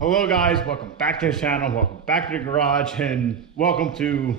Hello guys, welcome back to the channel, welcome back to the garage, and welcome to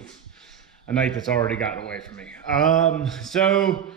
a night that's already gotten away from me. So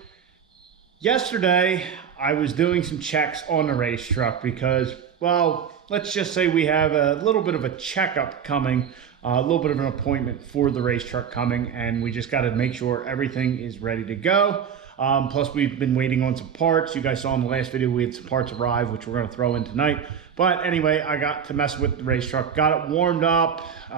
yesterday I was doing some checks on the race truck because, well, let's just say we have a little bit of a checkup coming, a little bit of an appointment for the race truck coming, and we just got to make sure everything is ready to go. Plus we've been waiting on some parts. You guys saw in the last video we had some parts arrive, which we're going to throw in tonight. But anyway, I got to mess with the race truck, got it warmed up,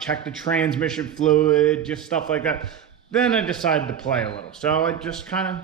checked the transmission fluid, just stuff like that. Then I decided to play a little. So I just kind of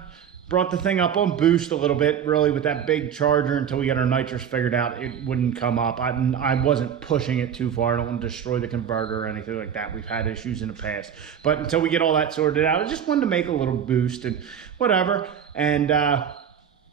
brought the thing up on boost a little bit, really, with that big charger until we got our nitrous figured out. It wouldn't come up. I wasn't pushing it too far. I don't want to destroy the converter or anything like that. We've had issues in the past. But until we get all that sorted out, I just wanted to make a little boost and whatever. And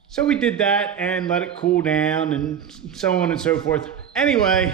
so we did that and let it cool down and so on and so forth. Anyway,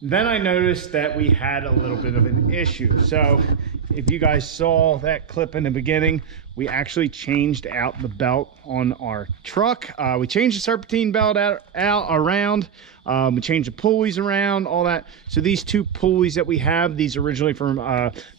then I noticed that we had a little bit of an issue. So if you guys saw that clip in the beginning, we actually changed out the belt on our truck. We changed the serpentine belt around. We changed the pulleys around, all that. So these two pulleys that we have, these originally from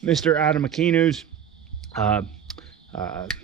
Mr. Adam Aquino's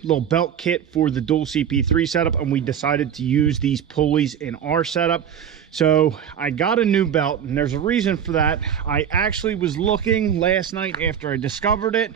little belt kit for the dual CP3 setup, and we decided to use these pulleys in our setup. So I got a new belt, and there's a reason for that. I actually was looking last night after I discovered it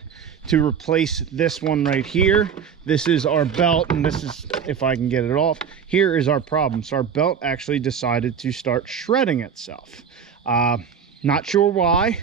to replace this one right here. This is our belt, and this is, if I can get it off, here is our problem. So our belt actually decided to start shredding itself. Not sure why.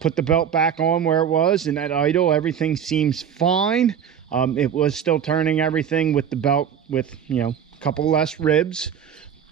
Put the belt back on where it was, and at idle everything seems fine. It was still turning everything with the belt with, you know, a couple less ribs.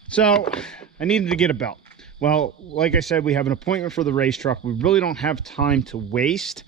So I needed to get a belt. Well, like I said, we have an appointment for the race truck. We really don't have time to waste.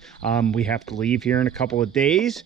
We have to leave here in a couple of days.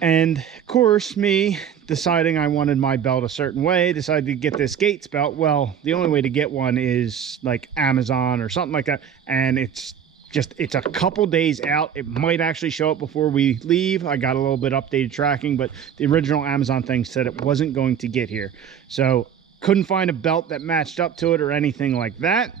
And of course, me deciding I wanted my belt a certain way, decided to get this Gates belt. Well, the only way to get one is like Amazon or something like that. And it's a couple days out. It might actually show up before we leave. I got a little bit updated tracking, but the original Amazon thing said it wasn't going to get here. So couldn't find a belt that matched up to it or anything like that.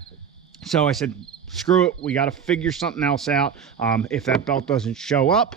So I said, screw it, we got to figure something else out if that belt doesn't show up.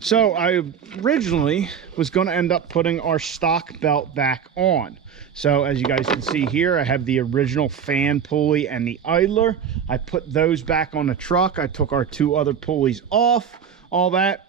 So I originally was going to end up putting our stock belt back on. So as you guys can see here, I have the original fan pulley and the idler. I put those back on the truck. I took our two other pulleys off, all that,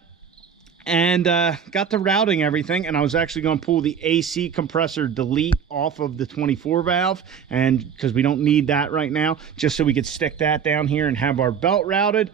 and got to routing everything. And I was actually going to pull the AC compressor delete off of the 24 valve, and because we don't need that right now, just so we could stick that down here and have our belt routed.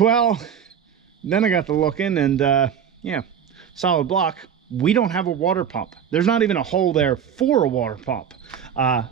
Well, then I got to looking, and yeah, solid block. We don't have a water pump. There's not even a hole there for a water pump.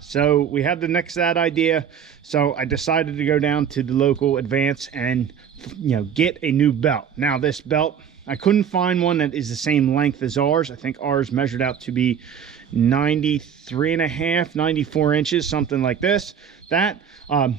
So we had to nix that idea. So I decided to go down to the local Advance and, you know, get a new belt. Now this belt, I couldn't find one that is the same length as ours. I think ours measured out to be 93.5, 94 inches, something like this.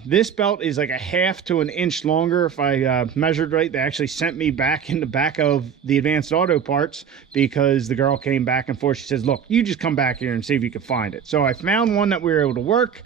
This belt is like a half to an inch longer if I measured right. They actually sent me back in the back of the Advanced Auto Parts because the girl came back and forth. She says, look, you just come back here and see if you can find it. So I found one that we were able to work,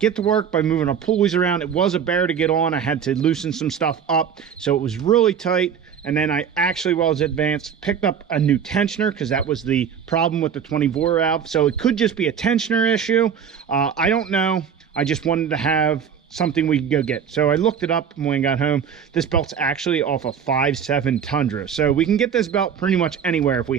get to work by moving our pulleys around. It was a bear to get on. I had to loosen some stuff up, so it was really tight. And then I actually, while I was advanced, picked up a new tensioner because that was the problem with the 24 valve. So it could just be a tensioner issue. I don't know. I just wanted to have something we could go get. So I looked it up when I got home. This belt's actually off a 5.7 Tundra. So we can get this belt pretty much anywhere if we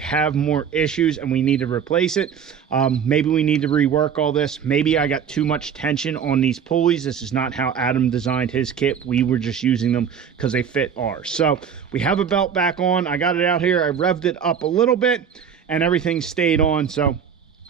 have more issues and we need to replace it. Maybe we need to rework all this. Maybe I got too much tension on these pulleys. This is not how Adam designed his kit. We were just using them because they fit ours. So we have a belt back on. I got it out here. I revved it up a little bit and everything stayed on. So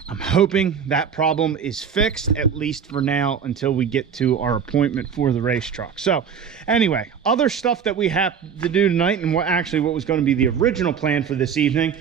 I'm hoping that problem is fixed, at least for now, until we get to our appointment for the race truck. So anyway, other stuff that we have to do tonight, and what was going to be the original plan for this evening,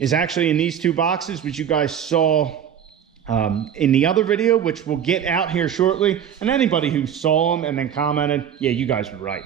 is actually in these two boxes, which you guys saw In the other video, which will get out here shortly, and anybody who saw them and then commented, yeah, you guys were right.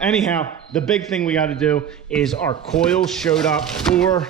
Anyhow, the big thing we got to do is our coils showed up for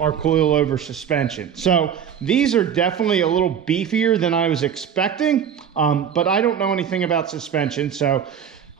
our coilover suspension. So these are definitely a little beefier than I was expecting, but I don't know anything about suspension, so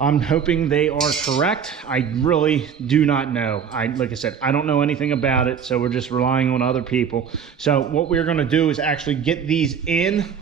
I'm hoping they are correct. I really do not know. Like I said, I don't know anything about it, so we're just relying on other people. So what we're gonna do is actually get these in.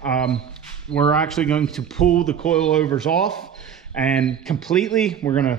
We're actually going to pull the coilovers off, and completely we're gonna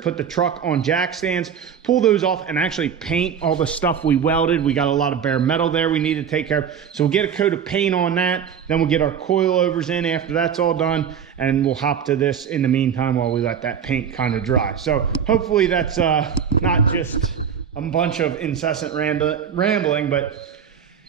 put the truck on jack stands, pull those off, and actually paint all the stuff we welded. We got a lot of bare metal there we need to take care of, so we'll get a coat of paint on that, then we'll get our coilovers in after that's all done, and we'll hop to this in the meantime while we let that paint kind of dry. So hopefully that's not just a bunch of incessant rambling, but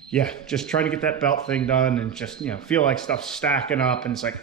yeah, just trying to get that belt thing done, and just, you know, feel like stuff's stacking up, and it's like,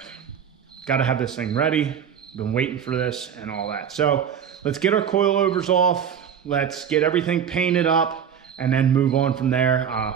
got to have this thing ready. Been waiting for this and all that. So let's get our coilovers off. Let's get everything painted up and then move on from there. I'm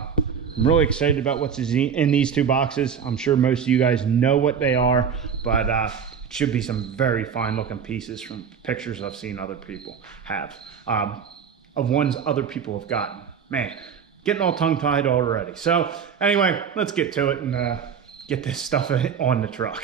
really excited about what's in these two boxes. I'm sure most of you guys know what they are, but it should be some very fine looking pieces from pictures I've seen other people have, of ones other people have gotten. Man, getting all tongue tied already. So anyway, let's get to it and get this stuff on the truck.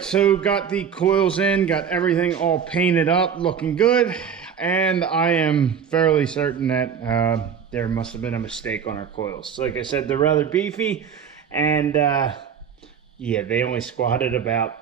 So got the coils in, got everything all painted up, looking good, and I am fairly certain that there must have been a mistake on our coils. So like I said, they're rather beefy, and yeah, they only squatted about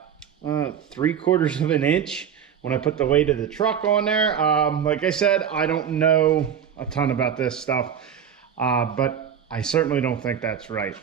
3/4 of an inch when I put the weight of the truck on there. Like I said, I don't know a ton about this stuff, but I certainly don't think that's right.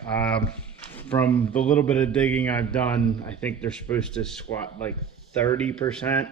From the little bit of digging I've done, I think they're supposed to squat like 30%,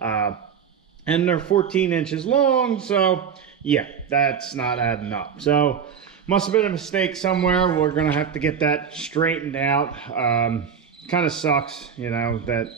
and they're 14 inches long, so yeah, that's not adding up. So must have been a mistake somewhere. We're gonna have to get that straightened out. Kind of sucks, you know, that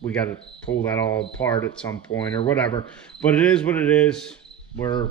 we got to pull that all apart at some point or whatever, but it is what it is. We're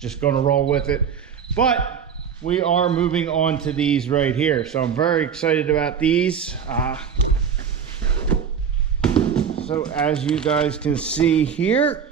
just gonna roll with it. But we are moving on to these right here, so I'm very excited about these. So as you guys can see here,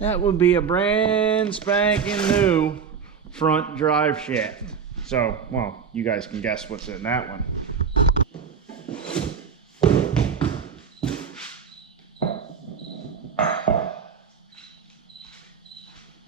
that would be a brand spanking new front drive shaft. So, well, you guys can guess what's in that one.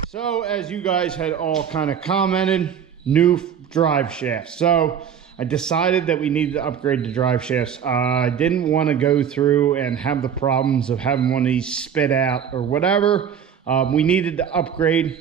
So as you guys had all kind of commented, new drive shafts. So I decided that we needed to upgrade the drive shafts. I didn't want to go through and have the problems of having one of these spit out or whatever. We needed to upgrade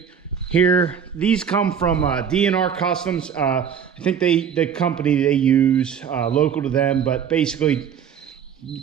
here. These come from DNR Customs. I think the company they use, local to them, but basically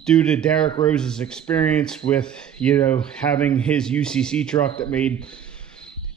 due to Derek Rose's experience with, you know, having his UCC truck that made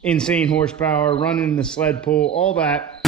insane horsepower, running the sled pull, all that.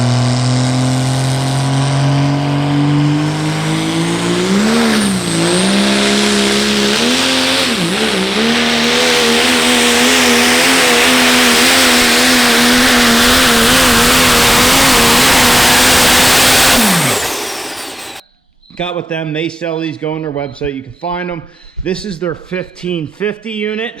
got with them. They sell these. Go on their website, you can find them. This is their 1550 unit.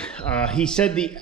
He said the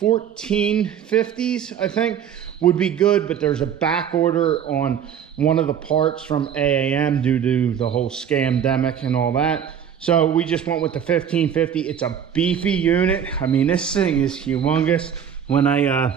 1450s, I think, would be good, but there's a back order on one of the parts from AAM due to the whole scamdemic and all that. So we just went with the 1550. It's a beefy unit. I mean, this thing is humongous. When I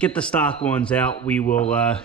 get the stock ones out, we will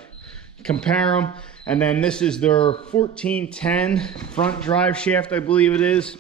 compare them. And then this is their 1410 front drive shaft, I believe it is,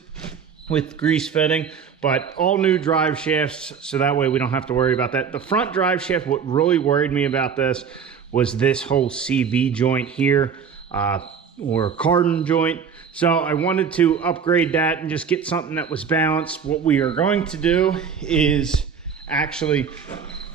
with grease fitting, but all new drive shafts, so that way we don't have to worry about that. The front drive shaft, what really worried me about this was this whole CV joint here, or cardan joint. So I wanted to upgrade that and just get something that was balanced. What we are going to do is actually,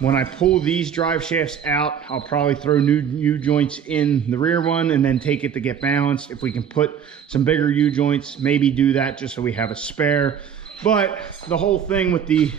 when I pull these drive shafts out, I'll probably throw new U-joints in the rear one and then take it to get balanced. If we can put some bigger U-joints, maybe do that just so we have a spare. But the whole thing with the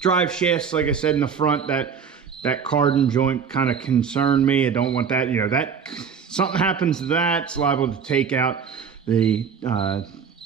drive shafts, like I said in the front, that cardan joint kind of concerned me. I don't want that, you know, that something happens to that, it's liable to take out the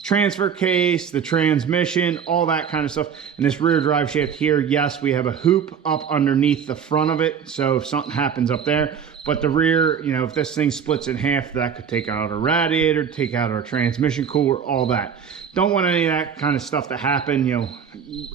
transfer case, the transmission, all that kind of stuff. And this rear drive shaft here, yes, we have a hoop up underneath the front of it, so if something happens up there, but the rear, you know, if this thing splits in half, that could take out our radiator, take out our transmission cooler, all that. Don't want any of that kind of stuff to happen, you know,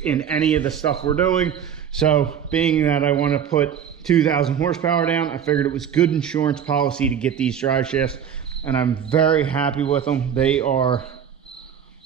in any of the stuff we're doing. So being that I want to put 2,000 horsepower down, I figured it was good insurance policy to get these drive shafts, and I'm very happy with them.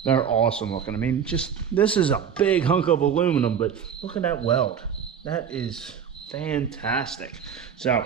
They're awesome looking. I mean, just, this is a big hunk of aluminum, but look at that weld. That is fantastic. So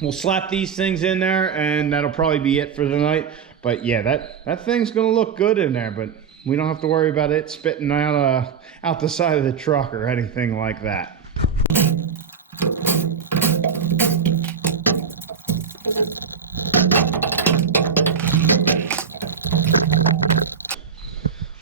we'll slap these things in there, and that'll probably be it for the night. But yeah, that thing's gonna look good in there, but we don't have to worry about it spitting out the side of the truck or anything like that.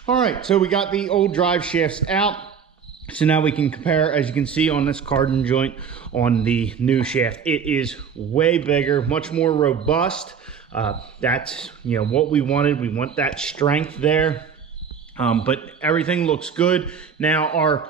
All right, so we got the old drive shafts out. So now we can compare, as you can see on this cardan joint on the new shaft. It is way bigger, much more robust. That's, you know, what we wanted. We want that strength there. But everything looks good. Now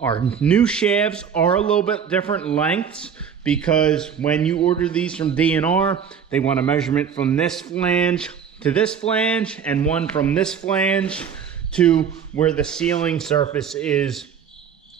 our new shafts are a little bit different lengths, because when you order these from DNR, they want a measurement from this flange to this flange, and one from this flange to where the sealing surface is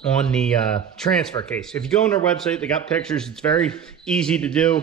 on the transfer case. If you go on their website, they got pictures. It's very easy to do.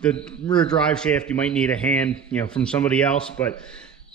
The rear drive shaft, you might need a hand, you know, from somebody else, but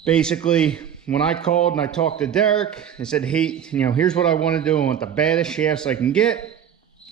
basically, when I called and I talked to Derek, I said, hey, you know, here's what I want to do. I want the baddest shafts I can get.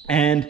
And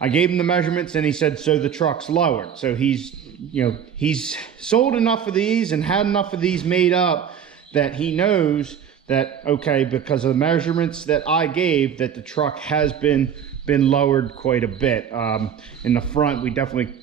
I gave him the measurements, and he said, so the truck's lowered. So he's, you know, he's sold enough of these and had enough of these made up that he knows that, okay, because of the measurements that I gave, that the truck has been lowered quite a bit. In the front, we definitely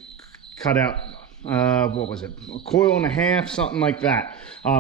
cut out, what was it, a coil and a half, something like that.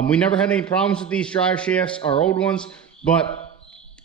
We never had any problems with these drive shafts, our old ones, but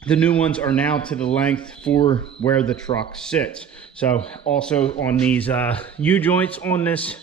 the new ones are now to the length for where the truck sits. So also on these U-joints on this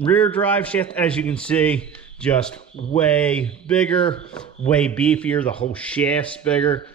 rear drive shaft, as you can see, just way bigger, way beefier. The whole shaft's bigger.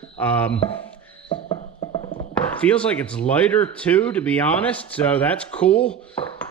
Feels like it's lighter too, to be honest, so that's cool.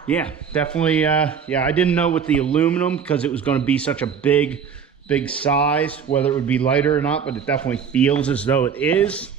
Yeah, definitely. Yeah, I didn't know with the aluminum, because it was going to be such a big size, whether it would be lighter or not, but it definitely feels as though it is.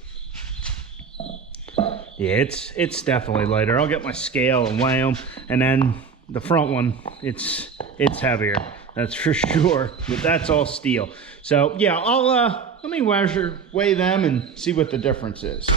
Yeah, it's definitely lighter. I'll get my scale and weigh them, and then the front one, it's heavier, that's for sure, but that's all steel. So yeah, I'll let me weigh them and see what the difference is.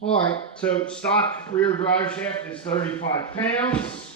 All right, so stock rear drive shaft is 35 pounds.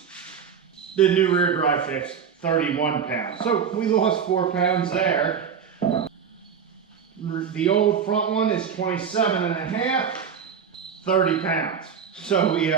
The new rear drive shaft's 31 pounds. So we lost 4 pounds there. The old front one is 27 and a half, 30 pounds. So we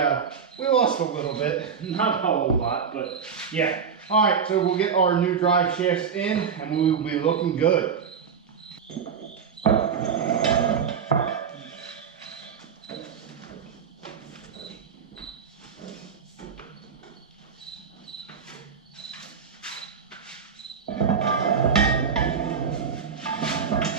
lost a little bit, not a whole lot, but yeah. All right, so we'll get our new drive shafts in, and we will be looking good.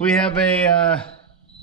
We have a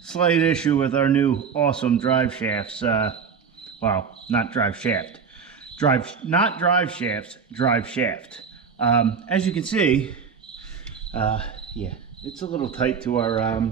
slight issue with our new awesome drive shafts. Well, not drive shaft. Not drive shafts, drive shaft. As you can see, yeah, it's a little tight to our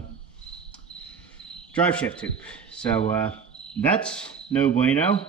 drive shaft tube. So that's no bueno,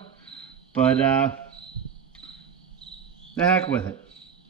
but the heck with it.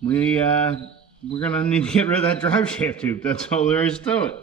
We're gonna need to get rid of that drive shaft tube. That's all there is to it.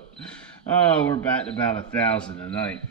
Oh, we're batting about 1,000 a night.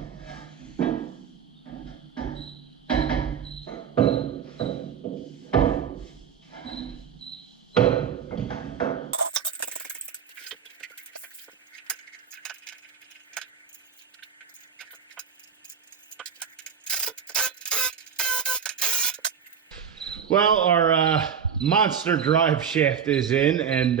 Well, our monster drive shaft is in, and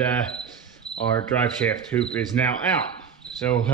our drive shaft hoop is now out. So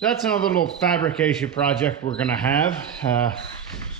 that's another little fabrication project we're gonna have.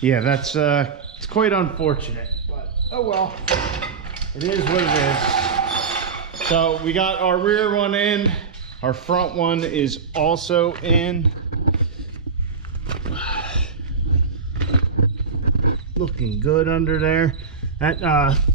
Yeah, that's it's quite unfortunate, but oh well, it is what it is. So we got our rear one in, our front one is also in. Looking good under there. That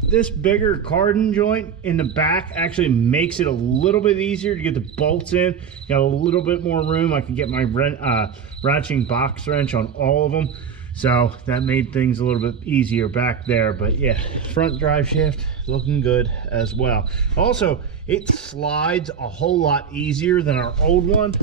this bigger cardan joint in the back actually makes it a little bit easier to get the bolts in. Got a little bit more room. I can get my ratcheting box wrench on all of them, so that made things a little bit easier back there. But yeah, front drive shaft looking good as well. Also, it slides a whole lot easier than our old one.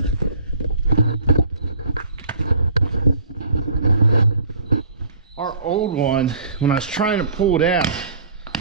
Our old one, when I was trying to pull it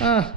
out,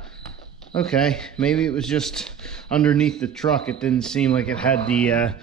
okay, maybe it was just underneath the truck. It didn't seem like it had the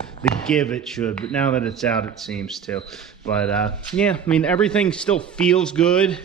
give it should, but now that it's out, it seems to. But yeah, I mean, everything still feels good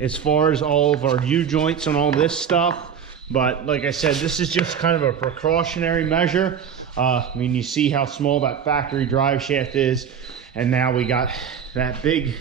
as far as all of our U-joints and all this stuff. But like I said, this is just kind of a precautionary measure. I mean, you see how small that factory drive shaft is, and now we got that big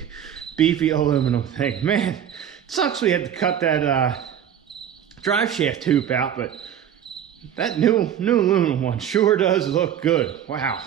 beefy aluminum thing. Man, it sucks we had to cut that drive shaft hoop out, but that new aluminum one sure does look good. Wow,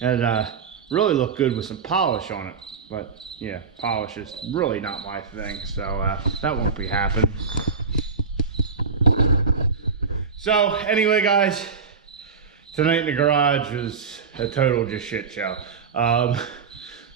and really looked good with some polish on it. But yeah, polish is really not my thing, so that won't be happening. So anyway, guys, tonight in the garage was a total just shit show.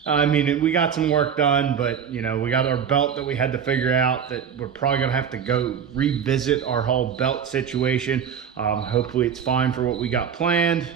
I mean, we got some work done, but you know, we got our belt that we had to figure out that we're probably gonna have to go revisit our whole belt situation. Hopefully it's fine for what we got planned.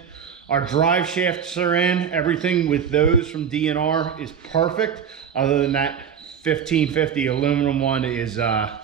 Our drive shafts are in. Everything with those from DNR is perfect. Other than that 1550 aluminum one is a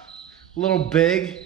little big,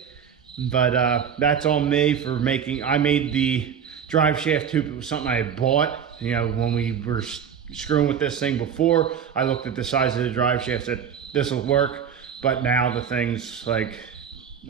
but that's on me for making. I made the drive shaft hoop. It was something I had bought, you know, when we were screwing with this thing before. I looked at the size of the drive shaft, said this will work, but now the thing's like,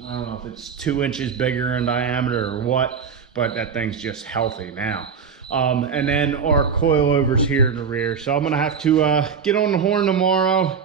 I don't know if it's 2 inches bigger in diameter or what, but that thing's just healthy now. And then our coilovers here in the rear, so I'm gonna have to get on the horn tomorrow,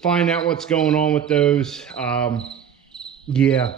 find out what's going on with those. Yeah,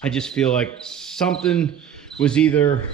I just feel like something was either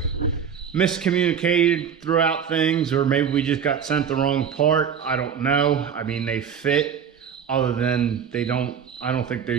miscommunicated throughout things, or maybe we just got sent the wrong part. I don't know. I mean, they fit, other than they don't, I don't think they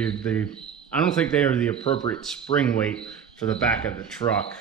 are the appropriate spring weight for the back of the truck.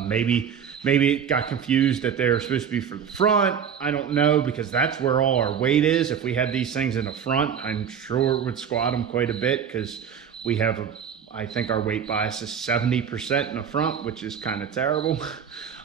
Maybe it got confused that they're supposed to be for the front. I don't know, because that's where all our weight is. If we had these things in the front, I'm sure it would squat them quite a bit, because we have I think our weight bias is 70% in the front, which is kind of terrible.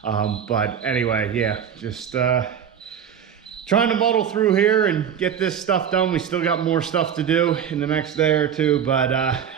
But anyway, yeah, just trying to muddle through here and get this stuff done. We still got more stuff to do in the next day or two, but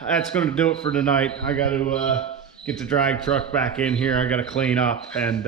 that's going to do it for tonight. I got to get the drag truck back in here. I got to clean up and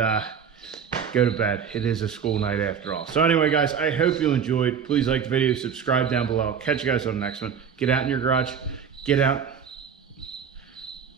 go to bed. It is a school night after all. So anyway, guys, I hope you enjoyed. Please like the video, subscribe down below. Catch you guys on the next one. Get out in your garage. Get out.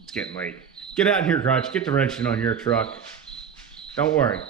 It's getting late. Get out in here, Crotch. Get the wrenching on your truck. Don't worry.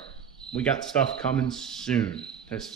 We got stuff coming soon. This,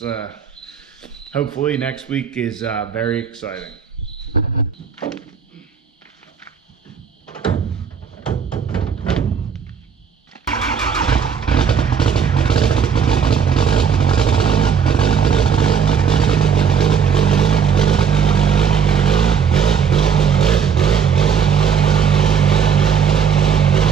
hopefully next week is very exciting.